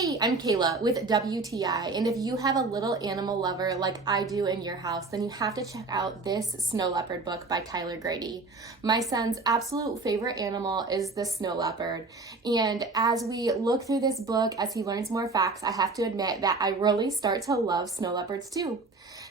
Hey, I'm Kayla with WTI, and if you have a little animal lover like I do in your house, then you have to check out this snow leopard book by Tyler Grady. My son's absolute favorite animal is the snow leopard, and as we look through this book, as he learns more facts, I have to admit that I really start to love snow leopards too.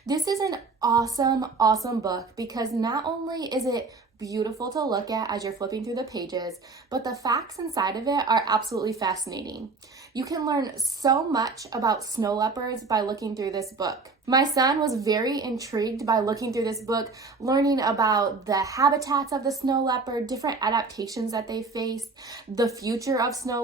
This is an awesome book because not only is it beautiful to look at as you're flipping through the pages, but the facts inside of it are absolutely fascinating. You can learn so much about snow leopards by looking through this book. My son was very intrigued by looking through this book, learning about the habitats of the snow leopard, different adaptations that they face, the future of snow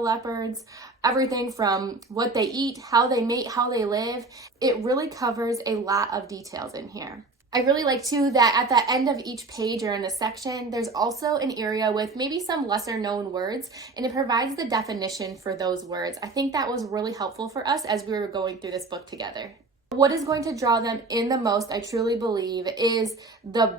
leopards, everything from what they eat, how they mate, how they live. It really covers a lot of details in here. I really like too that at the end of each page or in a section, there's also an area with maybe some lesser known words, and it provides the definition for those words. I think that was really helpful for us as we were going through this book together. What is going to draw them in the most, I truly believe, is the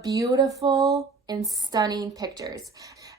beautiful and stunning pictures.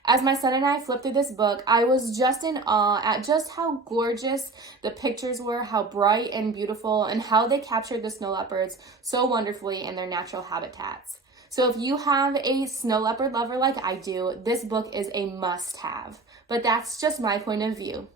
As my son and I flipped through this book, I was just in awe at just how gorgeous the pictures were, how bright and beautiful, and how they captured the snow leopards so wonderfully in their natural habitats. So if you have a snow leopard lover like I do, this book is a must-have. But that's just my point of view.